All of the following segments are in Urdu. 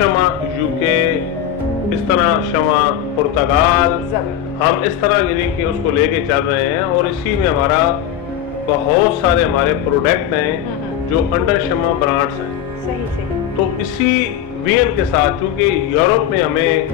شمع UK، اس طرح شمع پرتگال، ہم اس طرح یعنی کہ اس کو لے کے چل رہے ہیں، اور اسی میں ہمارا بہت سارے ہمارے پروڈکٹ ہیں جو انڈر شمع برانڈز ہیں۔ تو اسی وین کے ساتھ، چونکہ یورپ میں ہمیں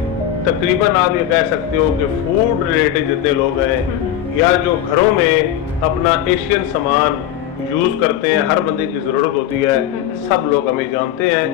تقریباً آپ یہ کہہ سکتے ہو کہ فوڈ ریلیٹڈ جتنے لوگ ہیں یا جو گھروں میں اپنا ایشین سامان یوز کرتے ہیں، ہر بندے کی ضرورت ہوتی ہے، سب لوگ ہمیں جانتے ہیں۔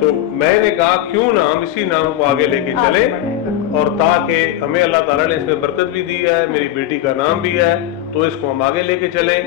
تو میں نے کہا کیوں نہ ہم اسی نام کو آگے لے کے چلیں، اور تاکہ ہمیں اللہ تعالیٰ نے اس میں برکت بھی دی ہے، میری بیٹی کا نام بھی ہے، تو اس کو ہم آگے لے کے چلیں،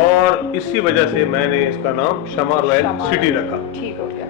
اور اسی وجہ سے میں نے اس کا نام شمع رائل سٹی رکھا۔ ٹھیک ہو گیا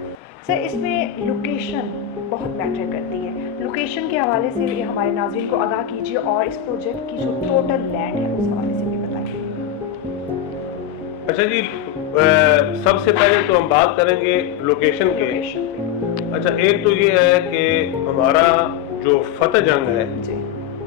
سر۔ اس میں لوکیشن بہت میٹر کرتی ہے، لوکیشن کے حوالے سے بھی ہمارے ناظرین کو آگاہ کیجیے، اور اس پروجیکٹ کی جو ٹوٹل لینڈ ہے اس حوالے سے بھی بتائیے۔ اچھا جی، سب سے پہلے تو ہم بات کریں گے لوکیشن کے۔ اچھا، ایک تو یہ ہے کہ ہمارا جو فتح جنگ ہے،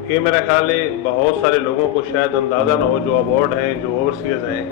یہ میرا خیال ہے بہت سارے لوگوں کو شاید اندازہ نہ ہو، جو ابورڈ ہیں، جو اوورسیز ہیں،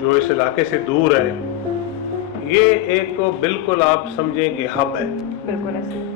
جو اس علاقے سے دور ہیں، یہ ایک بالکل آپ سمجھیں کہ ہب ہے،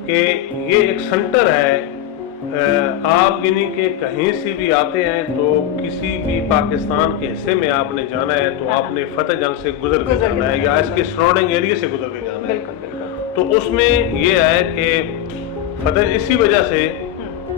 کہ یہ ایک سنٹر ہے۔ آپ یعنی کہ کہیں سے بھی آتے ہیں تو کسی بھی پاکستان کے حصے میں آپ نے جانا ہے تو آپ نے فتح جنگ سے گزر کے جانا ہے، یا اس کے سراؤنڈنگ ایریا سے گزر کے جانا ہے۔ تو اس میں یہ ہے کہ فتح اسی وجہ سے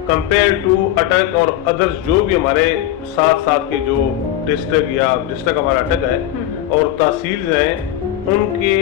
کمپیئر ٹو اٹک اور ادرس جو بھی ہمارے ساتھ ساتھ کے جو ڈسٹرکٹ یا ڈسٹرکٹ ہمارا اٹک ہے اور تحصیل ہیں، ان کے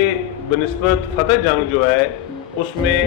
بنسبت فتح جنگ جو ہے اس میں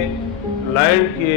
لینڈ کے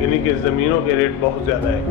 یعنی کہ زمینوں کے ریٹ بہت زیادہ ہے۔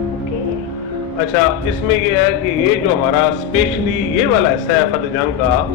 اچھا، اس میں یہ ہے کہ یہ جو ہمارا اسپیشلی یہ والا حصہ ہے فتح جنگ کا،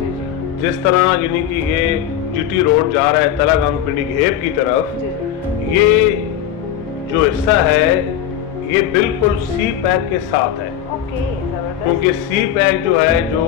جس طرح یعنی کہ یہ GT روڈ جا رہا ہے تلا گنگ پنڈی گھیب کی طرف، یہ جو حصہ ہے یہ بالکل سی پیک کے ساتھ ہے، کیونکہ سی پیک جو ہے جو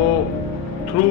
تھرو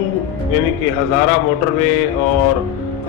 یعنی کہ ہزارہ موٹر وے اور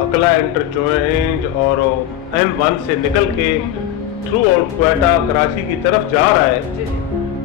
اکلا انٹرچینج اور M1 سے نکل کے تھرو آؤٹ کوئٹہ کراچی کی طرف جا رہا ہے،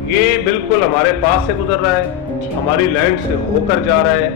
یہ بالکل ہمارے پاس سے گزر رہا ہے، ہماری لینڈ سے ہو کر جا رہا ہے،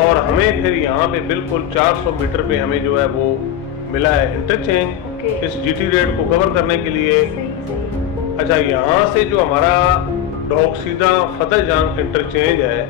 اور ہمیں پھر یہاں پہ بالکل 400 میٹر پہ ہمیں جو ہے وہ ملا ہے انٹرچینج اس GT ریٹ کو کور کرنے کے لیے۔ اچھا، یہاں سے جو ہمارا ڈوک سیدھا فتح جنگ انٹرچینج ہے،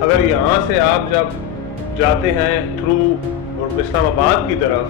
اگر یہاں سے آپ جب جاتے ہیں تھرو اسلام آباد کی طرف،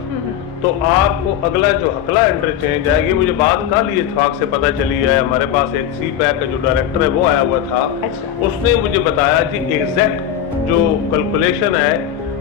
تو آپ کو اگلا جو حقلہ انٹرچینج ہے، یہ مجھے بات کل ہی اتفاق سے پتہ چلی ہے، ہمارے پاس ایک سی پیک کا جو ڈائریکٹر ہے وہ آیا ہوا تھا، اس نے مجھے بتایا جی ایگزیکٹ جو کیلکولیشن ہے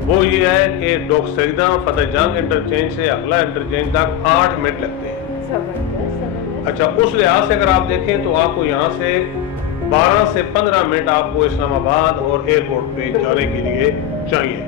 وہ یہ ہے کہ ڈوک سیدھا فتح جنگ انٹرچینج سے اگلا انٹرچینج تک 8 منٹ لگتے ہیں۔ اچھا، اس لحاظ سے اگر آپ دیکھیں تو آپ کو یہاں سے 12 سے 15 منٹ آپ کو اسلام آباد اور ایئرپورٹ پہ جانے کے لیے چاہیے۔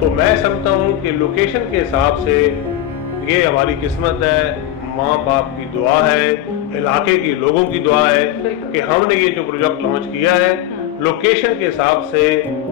تو میں سمجھتا ہوں کہ لوکیشن کے حساب سے یہ ہماری قسمت ہے، ماں باپ کی دعا ہے، علاقے کی لوگوں کی دعا ہے کہ ہم نے یہ جو پروجیکٹ لانچ کیا ہے لوکیشن کے حساب سے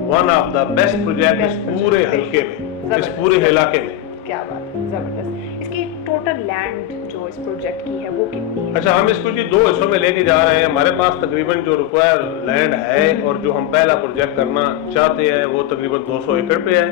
one of the best project اس پورے حلقے میں، اس پورے علاقے میں۔ کیا بات ہے، زبردست۔ اس کی ٹوٹل لینڈ جو اس پروجیکٹ کی ہے وہ کتنی ہے؟ اچھا، ہم اس کو جی 2 حصوں میں لے کے جا رہے ہیں۔ ہمارے پاس تقریباً جو ریکوائر لینڈ ہے اور جو ہم پہلا پروجیکٹ کرنا چاہتے ہیں وہ تقریباً 200 ایکڑ پہ ہے۔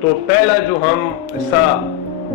تو پہلا جو ہم حصہ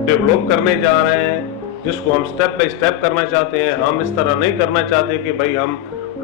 ڈیولپ کرنے جا رہے ہیں، جس کو ہم سٹیپ بائی سٹیپ کرنا چاہتے ہیں، ہم اس طرح نہیں کرنا چاہتے کہ بھائی ہم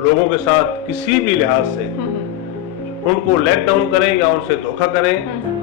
لوگوں کے ساتھ کسی بھی لحاظ سے ان کو لیٹ ڈاؤن کریں یا ان سے دھوکہ کریں۔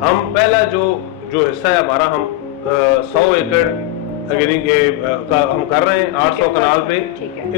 ہم پہلا جو حصہ ہے ہمارا، ہم 100 ایکڑ یعنی کہ ہم کر رہے ہیں 800 کنال پہ۔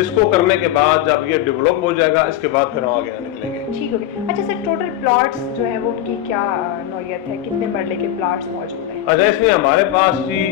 اس کو کرنے کے بعد جب یہ ڈیولپ ہو جائے گا اس کے بعد پھر ہم آگے نکلیں گے۔ ٹھیک ہو گیا۔ اچھا سر، ٹوٹل پلاٹس جو ہیں وہ ان کی کیا نوعیت ہے، کتنے مرلے کے پلاٹس موجود ہیں؟ اچھا، اس میں ہمارے پاس جی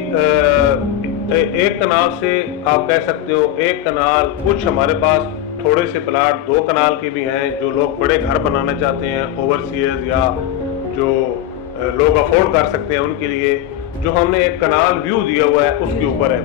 ایک کنال سے آپ کہہ سکتے ہو ایک کنال، کچھ ہمارے پاس تھوڑے سے پلاٹ 2 کنال کے بھی ہیں جو لوگ بڑے گھر بنانا چاہتے ہیں، اوورسیز یا جو لوگ افورڈ کر سکتے ہیں ان کے لیے۔ جو ہم نے ایک کنال ویو دیا ہوا ہے اس کے اوپر ہے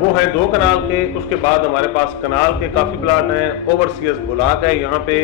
وہ ہیں 2 کنال کے۔ اس کے بعد ہمارے پاس کنال کے کافی پلاٹ ہیں، اوورسیز بلاک ہے یہاں پہ،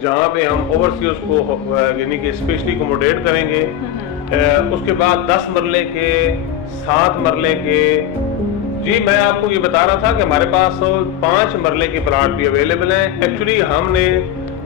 جہاں پہ ہم اوورسیز کو یعنی کہ اسپیشلی اکوموڈیٹ کریں گے۔ اس کے بعد 10 مرلے کے، 7 مرلے کے۔ جی میں آپ کو یہ بتا رہا تھا کہ ہمارے پاس 5 مرلے کے پلاٹ بھی اویلیبل ہیں۔ ایکچولی ہم نے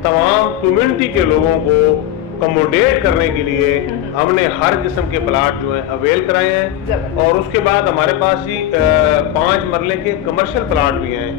تمام کمیونٹی کے لوگوں کو کموڈیٹ کرنے کے لیے ہم نے ہر قسم کے پلاٹ جو ہیں اویل کرائے ہیں, اور اس کے بعد ہمارے پاس ہی 5 مرلے کے کمرشل پلاٹ بھی ہیں,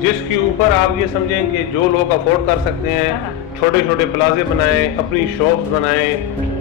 جس کے اوپر آپ یہ سمجھیں کہ جو لوگ افورڈ کر سکتے ہیں چھوٹے چھوٹے پلازے بنائیں, اپنی شاپس بنائیں,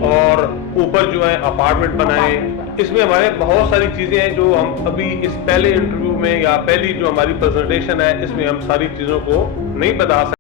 اور اوپر جو ہے اپارٹمنٹ بنائیں. اس میں ہمارے بہت ساری چیزیں ہیں جو ہم ابھی اس پہلے انٹرویو میں یا پہلی جو ہماری پریزنٹیشن ہے اس میں ہم ساری چیزوں کو نہیں بتا سکتے.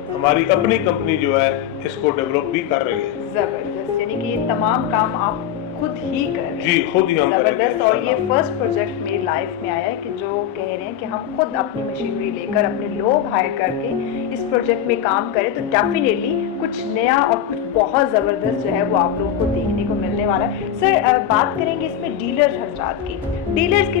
ہماری اپنی کمپنی جو ہے اس کو ڈیولپ بھی کر رہی ہے. زبردست, یعنی کہ یہ تمام کام آپ خود ہی کر رہے ہیں. جی خود ہی ہم کر رہے ہیں. زبردست. اور یہ فرسٹ پروجیکٹ میری لائف میں آیا ہے کہ جو کہہ رہے ہیں کہ ہم خود اپنی مشینری لے کر اپنے لوگ ہائر کر کے اس پروجیکٹ میں کام کریں, تو ڈیفینیٹلی کچھ نیا اور کچھ بہت زبردست جو ہے وہ آپ لوگوں کو دیکھنے کو ملنے والا ہے. سر بات کریں گے اس میں ڈیلر حضرات کی. ڈیلرز کے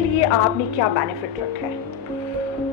لیے آپ نے کیا بینیفٹ رکھا ہے؟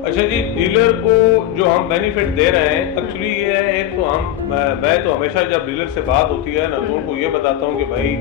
اچھا جی, ڈیلر کو جو ہم بینیفٹ دے رہے ہیں ایکچولی یہ ہے, ایک تو میں تو ہمیشہ جب ڈیلر سے بات ہوتی ہے نا تو ان کو یہ بتاتا ہوں کہ بھائی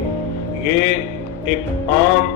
یہ ایک عام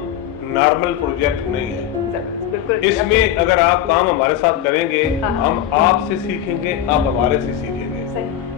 نارمل پروجیکٹ نہیں ہے. اس میں اگر آپ کام ہمارے ساتھ کریں گے ہم آپ سے سیکھیں گے, آپ ہمارے سے سیکھیں گے.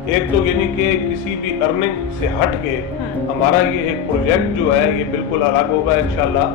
ایک تو یعنی کہ کسی بھی ارننگ سے ہٹ کے ہمارا یہ ایک پروجیکٹ جو ہے یہ بالکل الگ ہوگا انشاءاللہ,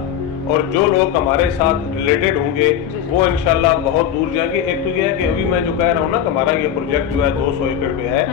اور جو لوگ ہمارے ساتھ ریلیٹڈ ہوں گے وہ انشاءاللہ بہت دور جائیں گے. ایک تو یہ ہے کہ ابھی میں جو کہہ رہا ہوں نا کہ ہمارا یہ پروجیکٹ جو ہے 200 ایکڑ پہ ہے,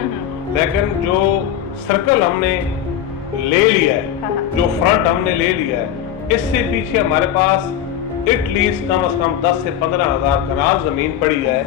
لیکن جو سرکل ہم نے لے لیا ہے, جو فرنٹ ہم نے لے لیا ہے, اس سے پیچھے ہمارے پاس ایٹ لیسٹ کم از کم 10 سے 15 ہزار کنال زمین پڑی ہے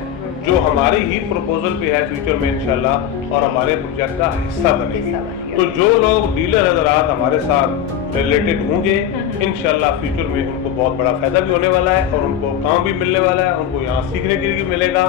جو ہماری ہی پروپوزل پہ ہے فیوچر میں انشاءاللہ اور ہمارے پروجیکٹ کا حصہ بنے گی. تو جو لوگ ڈیلر حضرات ہمارے ساتھ ریلیٹڈ ہوں گے انشاءاللہ فیوچر میں ان کو بہت بڑا فائدہ بھی ہونے والا ہے اور ان کو کام بھی ملنے والا ہے, ان کو یہاں سیکھنے کے لیے ملے گا.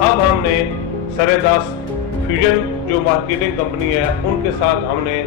اب ہم نے سرے-داس فیوژن جو مارکیٹنگ کمپنی ہے ان کے ساتھ ہم نے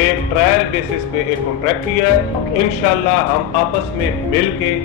ایک ٹرائل بیسس پہ ایک کانٹریکٹ کیا ہے. انشاءاللہ ہم آپس میں مل کے,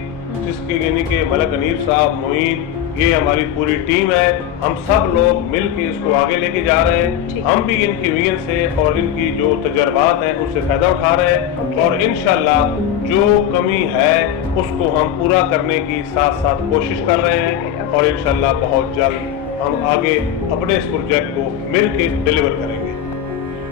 جس کے یعنی کہ ملک انیب صاحب, معین, یہ ہماری پوری ٹیم ہے, ہم سب لوگ مل کے اس کو آگے لے کے جا رہے ہیں. ہم بھی ان کی وین سے اور ان کی جو تجربات ہیں اس سے فائدہ اٹھا رہے ہیں, اور انشاءاللہ جو کمی ہے اس کو ہم پورا کرنے کی ساتھ ساتھ کوشش کر رہے ہیں, اور انشاءاللہ بہت جلد ہم آگے اپنے اس پروجیکٹ کو مل کے ڈیلیور کریں گے.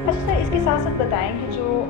اچھا, اس کے ساتھ ساتھ بتائیں کہ جو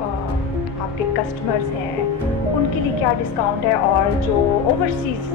آپ کے کسٹمرز ہیں ان کے لیے کیا ڈسکاؤنٹ ہے, اور جو اوورسیز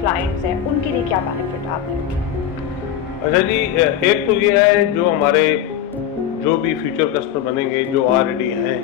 کلائنٹس ہیں ان کے لیے کیا بینیفٹ آپ نے رکھے؟ اچھا جی, ایک تو یہ ہے جو ہمارے جو بھی فیوچر کسٹمر بنیں گے جو آلریڈی ہیں,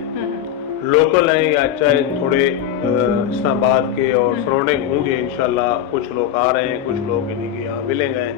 لوکل ہیں یا چاہے تھوڑے اسلام آباد کے اور سراؤنڈنگ ہوں گے انشاءاللہ, کچھ لوگ آ رہے ہیں, کچھ لوگ یعنی کہ یہاں ملیں گے.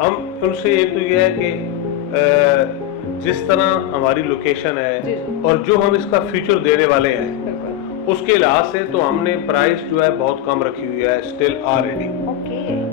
ہم ان سے ایک تو یہ ہے کہ جس طرح ہماری لوکیشن ہے اور جو ہم اس کا فیوچر دینے والے ہیں اس کے لحاظ سے تو ہم نے پرائس جو ہے بہت کم رکھی ہوئی ہے اسٹل آلریڈی,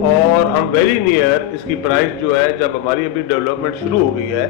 اور ہم ویری نیئر اس کی پرائس جو ہے جب ہماری ابھی ڈیولپمنٹ شروع ہو گئی ہے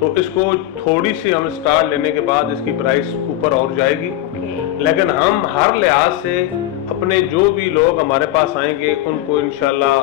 تو اس کو تھوڑی سی ہم اسٹارٹ لینے کے بعد اس کی پرائس اوپر اور جائے گی. لیکن ہم ہر لحاظ سے اپنے جو بھی لوگ ہمارے پاس آئیں گے ان کو انشاءاللہ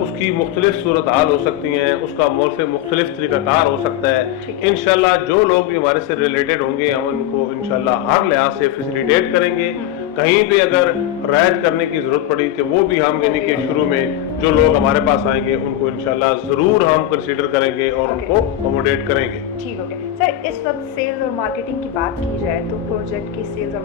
اس کی مختلف صورتحال ہو سکتی ہیں, اس کا مول سے مختلف طریقہ کار ہو سکتا ہے. انشاءاللہ جو لوگ بھی ہمارے سے ریلیٹڈ ہوں گے ہم ان کو انشاءاللہ ہر لحاظ سے فیسیلیٹیٹ کریں گے. کہیں بھی اگر رعایت کرنے کی ضرورت پڑی تو وہ بھی ہم یعنی کہ شروع میں جو لوگ ہمارے پاس آئیں گے ان کو انشاءاللہ ضرور ہم کنسیڈر کریں گے اور ان کو اکوموڈیٹ کریں گے. ٹھیک اوکے سر, اس وقت سیلز اور مارکیٹنگ کی بات کی جائے تو پروجیکٹ کی سیلز اور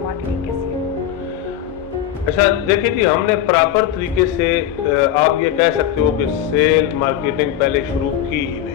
مارکیٹنگ کیسی ہے؟ اچھا دیکھیں جی, ہم نے پراپر طریقے سے آپ یہ کہہ سکتے ہو کہ سیل مارکیٹنگ پہلے شروع کی ہی نہیں.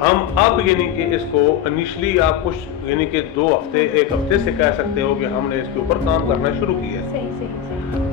ہم اب یعنی کہ اس کو انیشلی آپ کچھ یعنی کہ 2 ہفتے 1 ہفتے سے کہہ سکتے ہو کہ ہم نے اس کے اوپر کام کرنا شروع کیا ہے.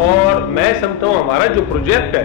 اور میں سمجھتا ہوں ہمارا جو پروجیکٹ ہے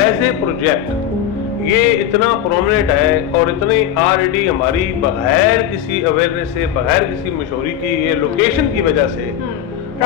ایز اے پروجیکٹ یہ اتنا پرومیننٹ ہے اور اتنی آلریڈی ہماری بغیر کسی اویئرنیس سے بغیر کسی مشوری کی یہ لوکیشن کی وجہ سے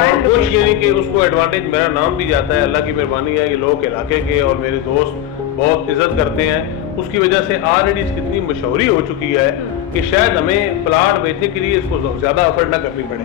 اور کچھ یعنی کہ اس کو ایڈوانٹیج میرا نام بھی جاتا ہے, اللہ کی مہربانی ہے. یہ لوگ علاقے کے اور میرے دوست بہت عزت کرتے ہیں, اس کی وجہ سے آلریڈی اس کی اتنی مشہوری ہو چکی ہے کہ شاید ہمیں پلاٹ بیچنے کے لیے اس کو زیادہ افرٹ نہ کرنی پڑے.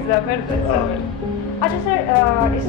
اچھا سر, اس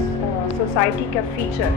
سوسائٹی کا فیچر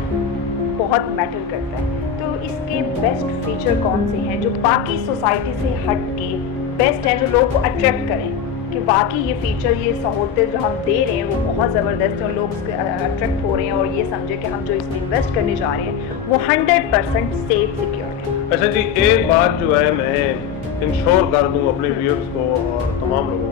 بہت میٹر کرتا ہے, تو اس کے بیسٹ فیچر کون سے ہیں جو باقی سوسائٹی سے ہٹ کے بیسٹ ہیں, جو لوگ کو اٹریکٹ کریں کہ واقعی یہ فیچر یہ سہولتیں جو ہم دے رہے ہیں وہ بہت زبردست ہیں اور لوگ اس کے اٹریکٹ ہو رہے ہیں اور یہ سمجھے کہ ہم جو اس میں انویسٹ کرنے جا رہے ہیں وہ 100% سیف سیکیور ہے. اچھا جی, ایک بات جو ہے میں انشور کر دوں اپنے ویورز کو اور تمام لوگوں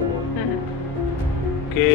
کو کہ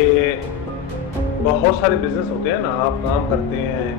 بہت سارے بزنس ہوتے ہیں نا, آپ کام کرتے ہیں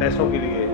پیسوں کے لیے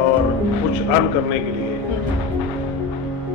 اور کچھ ارن کرنے کے لیے.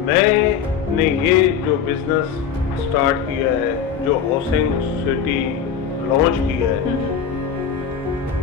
میں نے یہ جو بزنس سٹارٹ کیا ہے, جو ہاؤسنگ سوسائٹی لانچ کی ہے,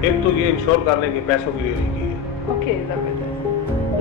ایک تو یہ انشور کرنے کے پیسوں کے لیے نہیں کی ہے.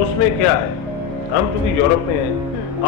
اس میں کیا ہے, ہم چونکہ یورپ میں ہیں,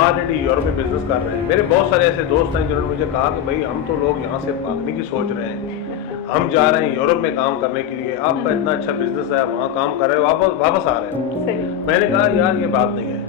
آلریڈی یورپ میں بزنس کر رہے ہیں. میرے بہت سارے ایسے دوست ہیں جنہوں نے مجھے کہا کہ بھائی ہم تو لوگ یہاں سے بھاگنے کی سوچ رہے ہیں, ہم جا رہے ہیں یورپ میں کام کرنے کے لیے, آپ کا اتنا اچھا بزنس ہے, وہاں کام کر رہے ہیں, واپس آ رہے ہیں. میں نے کہا یار یہ بات نہیں ہے,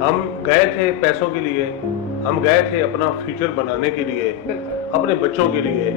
ہم گئے تھے پیسوں کے لیے, ہم گئے تھے اپنا فیوچر بنانے کے لیے, اپنے بچوں کے لیے.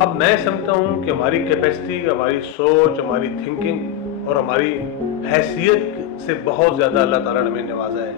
اب میں سمجھتا ہوں کہ ہماری کیپیسٹی, ہماری سوچ, ہماری تھنکنگ اور ہماری حیثیت سے بہت زیادہ اللہ تعالیٰ نے ہمیں نوازا ہے.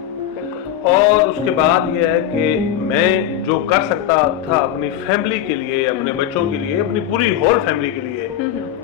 اور اس کے بعد یہ ہے کہ میں جو کر سکتا تھا اپنی فیملی کے لیے, اپنے بچوں کے لیے, اپنی پوری ہول فیملی کے لیے,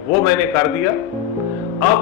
وہ میں نے کر دیا. اب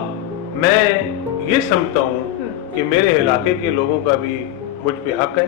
میں یہ سمجھتا ہوں کہ میرے علاقے کے لوگوں کا بھی مجھ پہ حق ہے,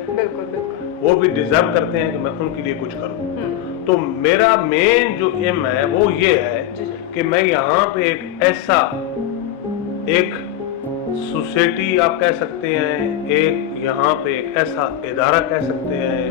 وہ بھی ڈیزرو کرتے ہیں کہ میں ان کے لیے کچھ کروں. تو میرا مین جو ایم ہے وہ یہ ہے کہ میں یہاں پہ ایک سوسائٹی آپ کہہ سکتے ہیں, ایک یہاں پہ ایک ایسا ادارہ کہہ سکتے ہیں,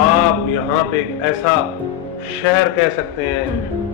آپ یہاں پہ ایک ایسا شہر کہہ سکتے ہیں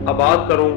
آباد کروں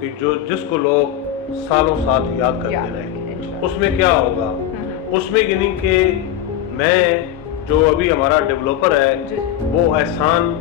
کہ جس کو لوگ سالوں سال یاد کرتے رہیں. اس میں کیا ہوگا, اس میں یعنی کہ میں جو ابھی ہمارا ڈیولوپر ہے وہ احسان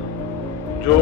جو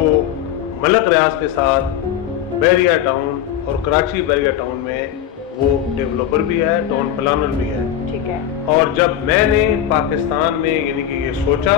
ملک ریاض کے ساتھ بحریہ ٹاؤن اور کراچی بحریہ ٹاؤن میں وہ ڈیولوپر بھی ہے, ٹاؤن پلانر بھی ہے. ٹھیک ہے. اور جب میں نے پاکستان میں یعنی کہ یہ سوچا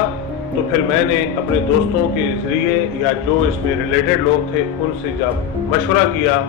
تو پھر میں نے اپنے دوستوں کے ذریعے یا جو اس میں ریلیٹڈ لوگ تھے ان سے جب مشورہ کیا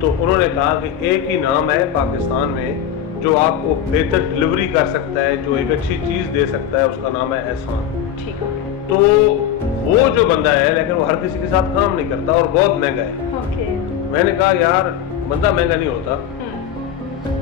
تو انہوں نے کہا کہ ایک ہی نام ہے پاکستان میں جو آپ کو بہتر ڈلیوری کر سکتا ہے, جو ایک اچھی چیز دے سکتا ہے, اس کا نام ہے احسان. ٹھیک ہے. تو وہ جو بندہ ہے لیکن وہ ہر کسی کے ساتھ کام نہیں کرتا اور بہت مہنگا ہے. میں نے کہا یار بندہ مہنگا نہیں ہوتا,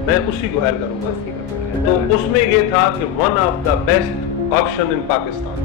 میں اسی کو ہائر کروں گا. تو اس میں یہ تھا کہ one of the best option in Pakistan.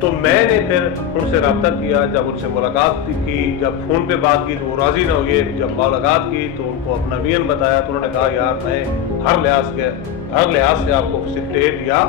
تو میں نے پھر ان سے رابطہ کیا, جب ان سے ملاقات کی, جب فون پہ بات کی تو وہ راضی نہ ہوئے, جب ملاقات کی تو ان کو اپنا ویژن بتایا تو انہوں نے کہا یار میں ہر لحاظ سے آپ کو فیسیلیٹیٹ یا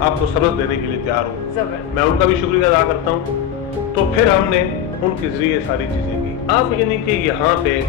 آپ کو سروس دینے کے لیے تیار ہوں. میں ان کا بھی شکریہ ادا کرتا ہوں. تو پھر ہم نے ان کے ذریعے ساری چیزیں کی. اب یعنی کہ یہاں پہ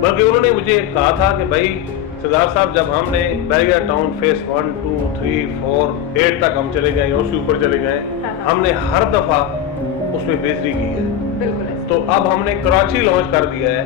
بلکہ انہوں نے مجھے کہا تھا کہ بھائی سردار صاحب جب ہم نے بحریہ ٹاؤن فیس 1 2 3 4 8 تک ہم چلے گئے یا اس کے اوپر چلے گئے, ہم نے ہر دفعہ اس میں بہتری کی ہے. تو اب ہم نے کراچی لانچ کر دیا ہے.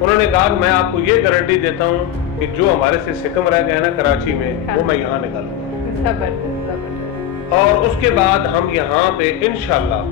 انہوں نے کہا کہ میں آپ کو یہ گارنٹی دیتا ہوں کہ جو ہمارے سے سکم رہ گئے نا کراچی میں وہ میں یہاں نکالوں گا. اور اس کے بعد ہم یہاں پہ انشاءاللہ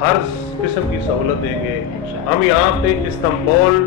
ہر قسم کی سہولت دیں گے. ہم یہاں پہ استنبول